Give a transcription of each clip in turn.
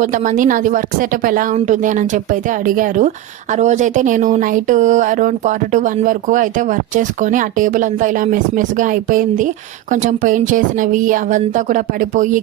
కొంతమంది నాది work setup ఎలా ఉంటుంది అని చెప్పి అయితే అడిగారు. ఆ రోజైతే నేను నైట్ అరౌండ్ 12:45 వరకు అయితే వర్క్ చేసుకొని ఆ టేబుల్ అంతా ఇలా మెస్గా అయిపోయింది. కొంచెం పెయింట్ చేసినవి అవంతా కూడా పడిపోయి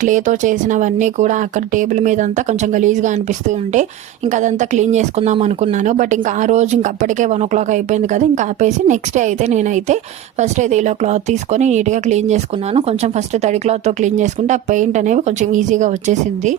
క్లేతో చేసినవన్నీ కూడా అక్కడ టేబుల్ మీద అంతా కొంచెం గలీజ్గా అనిపిస్తూ ఉంటే ఇంకా అదంతా క్లీన్ చేసుకుందాం అనుకున్నాను. బట్ ఇంకా ఆ రోజు ఇంకా అప్పటికే 1 o'clock అయిపోయింది కదా, ఇంకా ఆపేసి నెక్స్ట్ డే అయితే నేనైతే ఫస్ట్ అయితే ఇలా క్లాత్ తీసుకొని నీట్గా క్లీన్ చేసుకున్నాను. కొంచెం ఫస్ట్ తడి క్లాత్తో క్లీన్ చేసుకుంటే ఆ పెయింట్ అనేవి కొంచెం ఈజీగా వచ్చేసింది.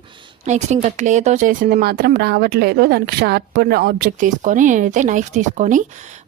నెక్స్ట్ ఇంకా క్లేతో చేసింది మాత్రం రావట్లేదు. దానికి షార్ప్ ఆబ్జెక్ట్ తీసుకొని నేనైతే నైఫ్ తీసుకొని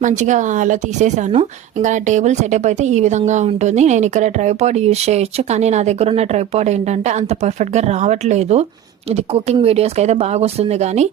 మంచిగా అలా తీసేసాను. ఇంకా నా టేబుల్ సెటప్ అయితే ఈ విధంగా ఉంటుంది. నేను ఇక్కడ ట్రైపాడ్ యూజ్ చేయొచ్చు, కానీ నా దగ్గర ఉన్న ట్రైపాడ్ ఏంటంటే అంత పర్ఫెక్ట్గా రావట్లేదు. ఇది కుకింగ్ వీడియోస్కి అయితే బాగా వస్తుంది, కానీ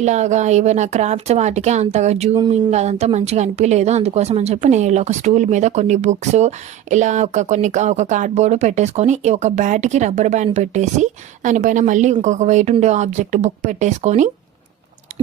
ఇలాగా ఏవైనా క్రాఫ్ట్స్ వాటికి అంతగా జూమింగ్ అదంతా మంచిగా అనిపించలేదు. అందుకోసం అని చెప్పి నేను ఇలా ఒక స్టూల్ మీద కొన్ని బుక్స్ ఇలా ఒక కార్డ్బోర్డు పెట్టేసుకొని ఒక బ్యాట్కి రబ్బర్ బ్యాండ్ పెట్టేసి దానిపైన మళ్ళీ ఇంకొక వెయిట్ ఉండే ఆబ్జెక్ట్ బుక్ పెట్టేసుకొని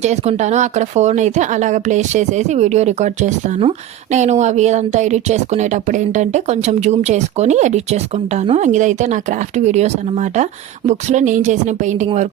చేసుకుంటాను. అక్కడ ఫోన్ అయితే అలాగ ప్లేస్ చేసేసి వీడియో రికార్డ్ చేస్తాను. నేను అవి అదంతా ఎడిట్ చేసుకునేటప్పుడు ఏంటంటే కొంచెం జూమ్ చేసుకొని ఎడిట్ చేసుకుంటాను. ఇదైతే నా క్రాఫ్ట్ వీడియోస్ అనమాట. బుక్స్లో నేను చేసిన పెయింటింగ్ వర్క్